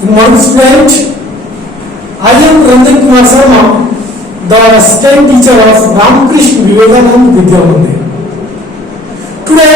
Good morning, student. I am Ranjan Kumar Sharma, the assistant teacher of Ramakrishna Vivekananda Vidya Mandir. Today,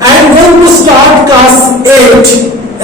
I am going to start class 8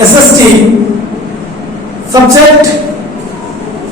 SST subject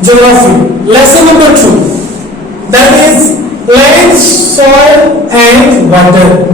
Geography, lesson number 2. That is land, soil, and water.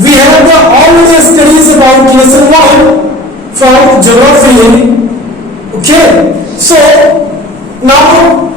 We have the already studies about lesson 1 from Geography. Okay, so now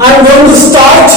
I am going to start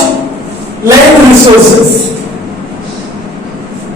land resources.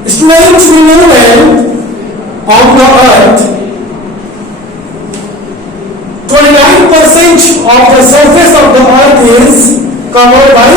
Students, we know that on the earth 29% of the surface of the earth is covered by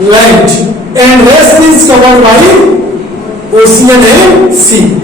land and rest is covered by ocean and sea.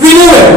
We know that.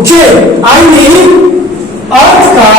Okay, I mean अर्थ का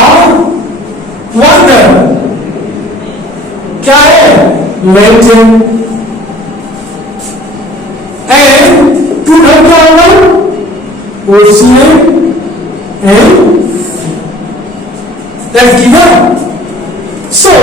1/3 क्या है? Land है and 2/3 क्या होगा? Ocean and that's given. So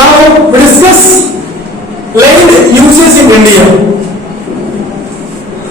now we discuss land uses in India.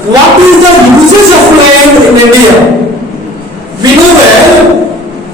What is the usage of land in India? We know well,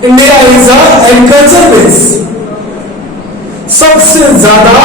India is a agriculture base. सबसे ज्यादा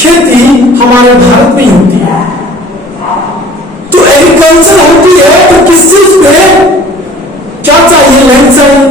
खेती हमारे भारत में होती है. तो एग्रीकल्चर होती है तो किस चीज में क्या चाहिए? लैंड चाहिए.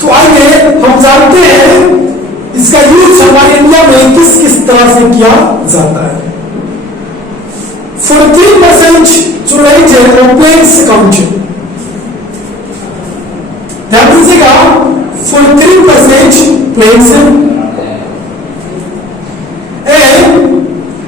तो आइए हम जानते हैं इसका यूज हमारे इंडिया में किस किस तरह से किया जाता है. 43% जो लैंड है वो प्लेन्स काउंट है. ध्यान दीजिएगा 43% प्लेन्स है एंड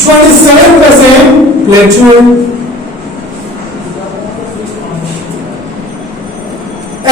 27% प्लेटू है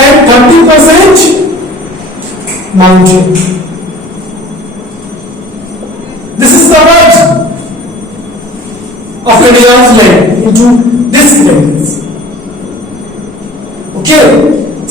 and 30% mountain. This is the word of India's land into this categories. Okay.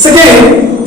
Second,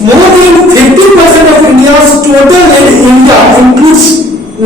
more than 50% of India's total land area includes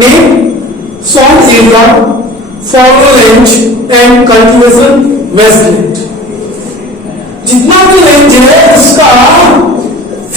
name, soil area, fallow land and cultivation wasteland. जितना भी land है उसका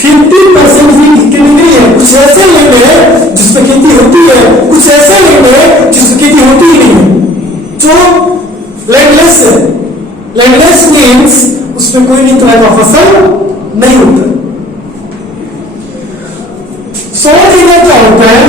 50% भी category है. कुछ ऐसे land है जिसमें खेती होती है, कुछ ऐसे लैंड है जिसमें खेती होती ही नहीं है. जो लैंडलेस है, लैंडलेस मीन्स उसमें कोई भी तरह का फसल नहीं होता. सोल्ड एरिया क्या होता है?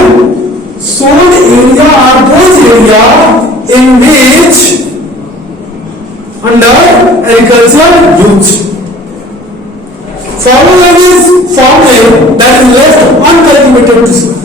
Sold area are those area in which under agriculture use. Fallow land is farmland that is left uncultivated to soil.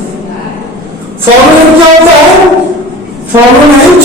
Fallow land क्या होता है? फॉलो लैंड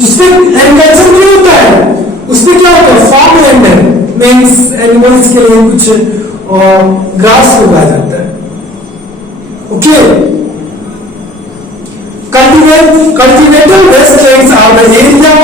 जिसमें एग्रीकल्चर नहीं होता है उसमें क्या होता है? फार्म लैंड है, मीन्स एनिमल्स के लिए कुछ ग्रास उगाया जाता है. Okay. Cultivated wastelands are the area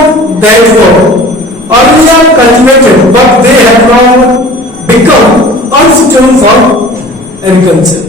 that were earlier cultivated but they have now become unsuitable for agriculture.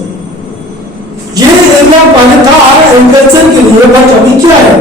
ये एरिया पहले था एग्रीकल्चर के लिए बट अभी क्या है?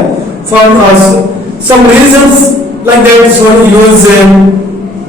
For some reasons like that is one use.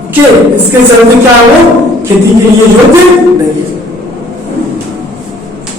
Okay, इसके चलते क्या है वो खेती के लिए योग्य नहीं है.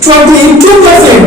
22%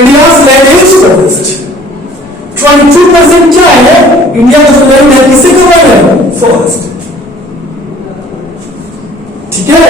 India's land is forest. 22% क्या है? इंडिया का जो लैंड है किससे कवर है? फॉरेस्ट. ठीक है.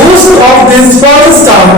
Most of these forests are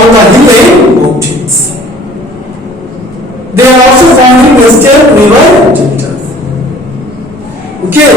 on the hill and mountains. They are also found in western river deltas. Okay,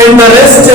and the rest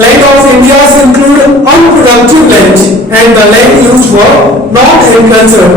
land of India include unproductive land and the land used for non-agricultural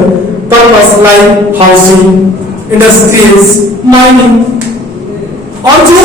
purpose like housing, industries, mining. और जो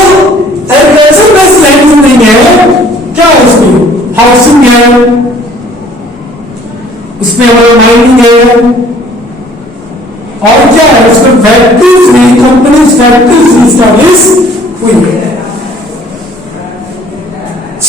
agriculture based land नहीं है क्या है उसमें? Housing है, उसमें हमारा माइनिंग है, और क्या है उसमें फैक्ट्रीज भी, कंपनीज फैक्ट्रीज स्टैब्लिश हुई है.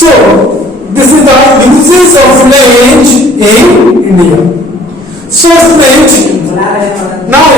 So this is the uses of range in India. So range now,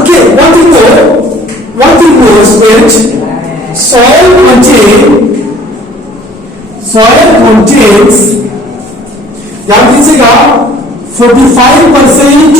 okay, one thing more is range. Soil contains, याद कीजिएगा, 45%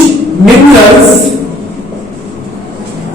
minerals,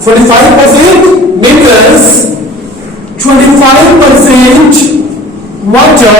25% water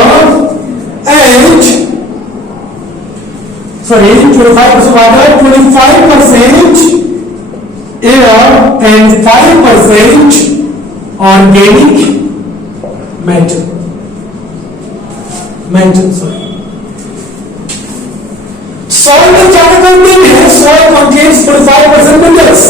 and 25% water, 25% air and 5% organic matter. Soil में क्या content है? Soil contains 45% minerals.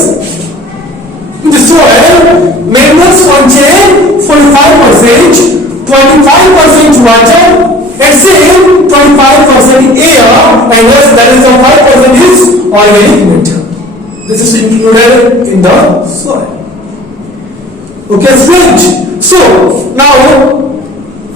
The soil minerals contain 45%, 25% water, and say 25% air, and that is the 5% is organic matter. This is included in the soil. Okay, strange. So now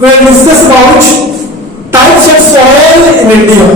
we will discuss about types of soil in India.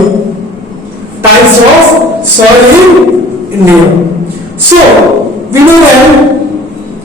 Types of soil in India. So we know that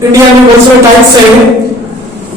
India में बहुत सारे types हैं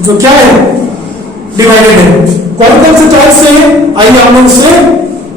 जो क्या है, divided है. कौन कौन से टाइप्स हैं आइए हम लोग उसे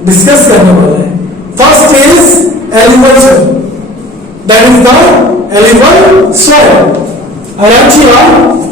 डिस्कस करने वाले हैं. First is alluvial soil, that is the alluvial soil.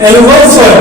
Alluvial soil.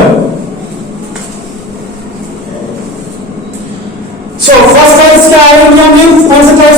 So first type क्या है इंडिया में? कौन सा टाइप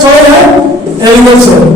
सोइल है? Alluvial soil.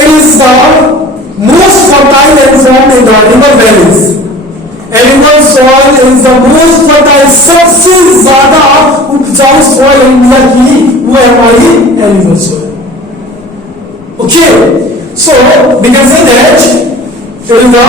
It is the most fertile and found in the river valleys. Alluvial soil is the most fertile, सबसे ज्यादा उपजाऊ soil India की वो है हमारी alluvial soil. Okay, so we can say that it is the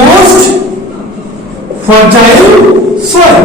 most fertile soil.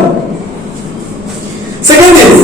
Second is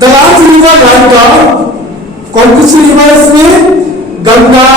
the large river like the कौन कुछ rivers में? Ganga,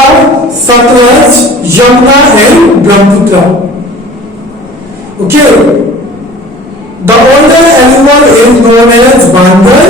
Sutlej, Yamuna and Brahmaputra. Okay, the older alluvial is known as Bangar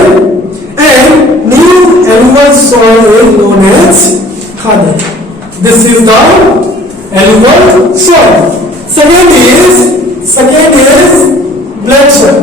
and new alluvial soil is known as Khadar. This is the alluvial soil. Second is black soil.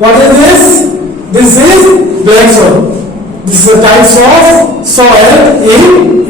What is this? This is black soil. This is the types of soil in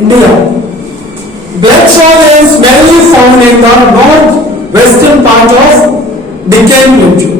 India. Black soil is mainly found in the northwestern part of Deccan Plateau.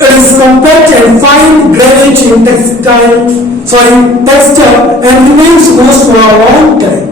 It is compact and fine granite in texture and remains moist for a long time.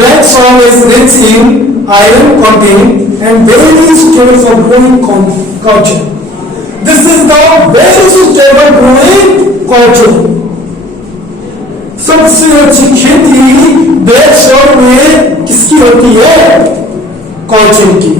Black soil is rich in iron content and very suitable for growing culture. This is the very suitable growing culture. सबसे अच्छी खेती black soil में किसकी होती है? Culture की.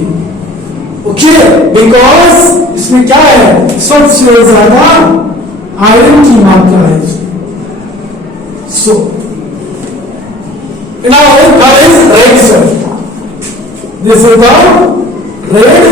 Okay, because इसमें क्या है? सबसे ज्यादा आयरन की मात्रा है. So now what is red soil? This is the red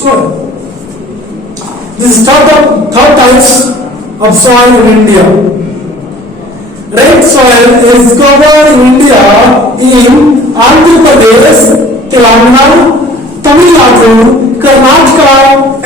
soil. This is third types of soil in India. Red soil is covered in India in Andhra Pradesh, Telangana, Tamil Nadu, Karnataka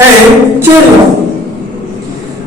and Kerala.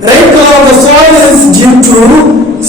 Red color of the soil is due to,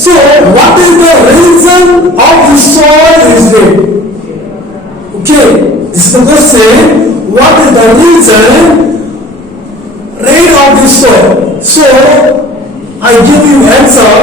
so what is the reason of the soil is red? Okay, this is the question. What is the reason red of the soil? So I give you answer.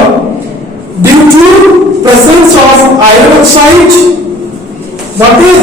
Due to presence of iron oxide. What is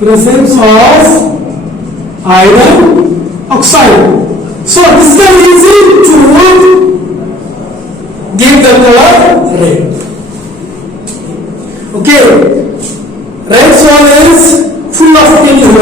presence of iron oxide? So this is the reason to give the color red. Okay, red soil is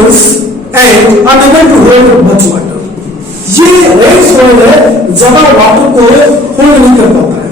molecules and unable to hold much water. ये red soil है, ज्यादा water को hold नहीं कर पाता है,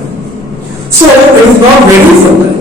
so it is not ready for that.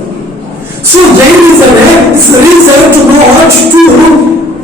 So यही reason है, इस reason to not to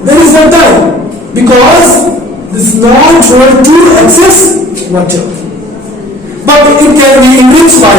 there is no time because this not hold to excess water, but it can be enriched by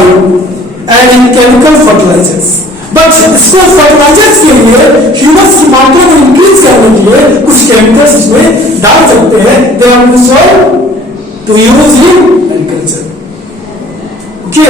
and in chemical fertilizers. But इसको fertilisers के लिए humus की मात्रा को increase करने के लिए कुछ केमिकल्स इसमें डाल सकते हैं, they are used to use in agriculture. Okay,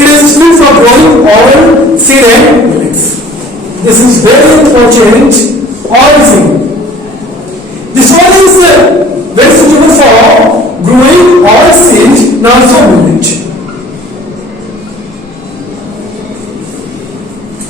it is good for growing oil, seed and millets. This is very important oil seed. This oil is very suitable for growing oil seed and also millet.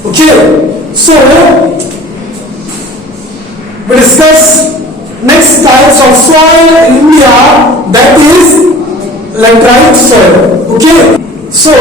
Okay, so we discuss next types of soil in India, that is laterite soil. Okay, so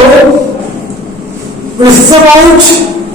we discuss about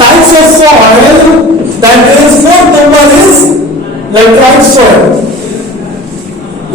types of soil, that is fourth number is laterite soil.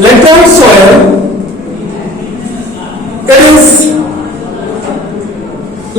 Laterite soil, it is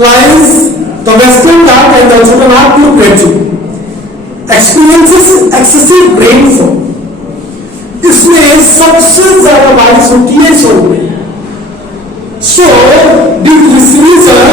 lies the Western Ghat and the Jharkhand Plateau experiences excessive rainfall. इसमें सबसे ज्यादा बारिश होती है soul में. So due to this reason,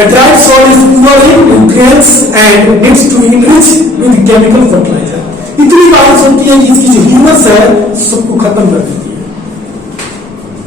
laterite soil is poor in nutrients and needs to enrich with chemical fertilizer. इतनी बारिश होती है कि इसकी जो ह्यूमस है सबको खत्म कर देती है.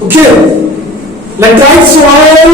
Okay, laterite soil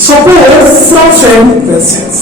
supports shrubs and grasses.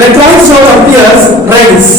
Laterite soil appears reddish.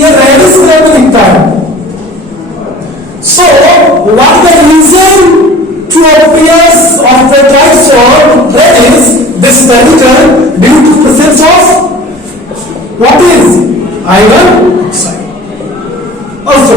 ये reddish कलर में दिखता है. So what the reason to appearance of laterite soil reddish? This chemical due to presence of what is iron oxide. Also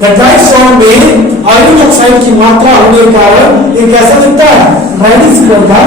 laterite soil में iron oxide की मात्रा होने के कारण ये कैसा दिखता है, रेडिश कलर का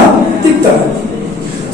दिखता है.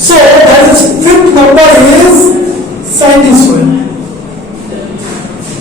So that is fifth number is Sandy soil.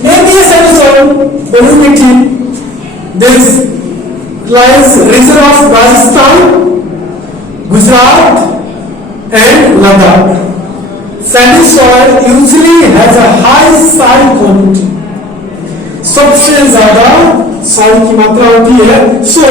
maybe a sandy soil very mitti. This lies region of Rajasthan, Gujarat and Ladakh. Sandy soil usually has a high salt content. सबसे ज्यादा साल की मात्रा होती है, सो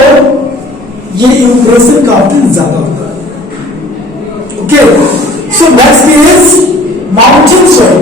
ये इम्प्रेशन काफी ज्यादा होता है. Okay, so next is mountain soil.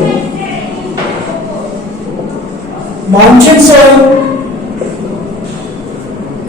Mountain soil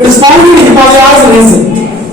is found in Himalayas region.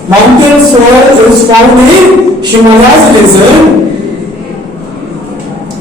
Mountain soil is found in Himalayas region.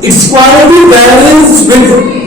Its quality varies with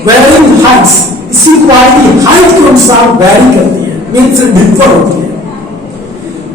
varying heights. इसकी क्वालिटी हाइट के अनुसार वैरी करती है, मीन्स डिफर होती है.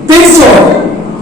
पिट सॉइल,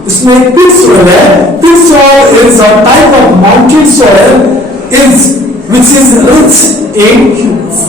इसमें peat soil है. Peat soil is a type of mountain soil is which is rich in humus.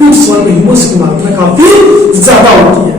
Peat soil में ह्यूमस की मात्रा काफी ज्यादा होती है.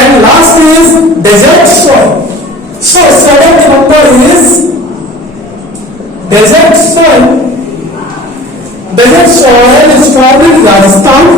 And last is desert soil. So seventh number is desert soil. Desert soil is found in Rajasthan.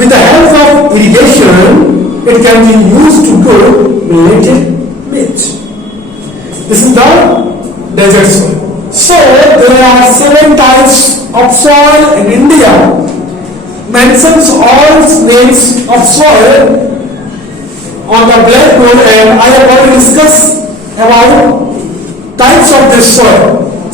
With the help of irrigation, it can be used to grow related meat. This is the desert soil. So there are 7 types of soil in India. Mentions all names of soil on the blackboard, and I have already discussed about types of this soil.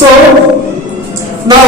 So now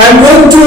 I am going to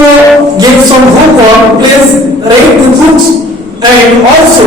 give some homework. Please write the books and also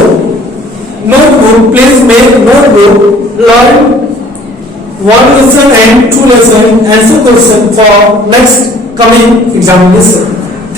notebook. Please make notebook. Learn 1 lesson and 2 lesson answer question for next coming examination.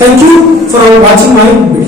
Thank you for watching my video.